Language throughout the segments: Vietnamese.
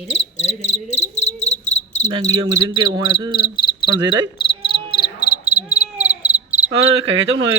gì đấy? Đấy. Đang ghi ông cái tiếng kêu hoài cứ con gì đấy. Cái trống này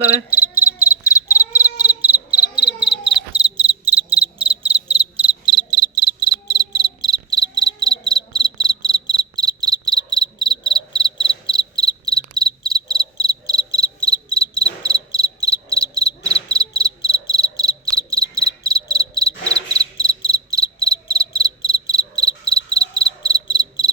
ta đây.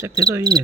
Chắc thế thôi nhỉ.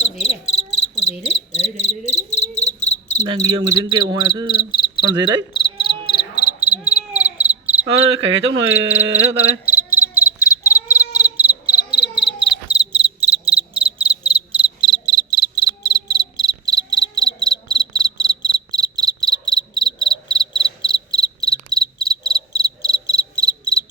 Con gì này? Con gì đấy? Đấy. Đang ghi ông cái tiếng kêu hoài cứ con gì đấy. Cái trống này ta đây.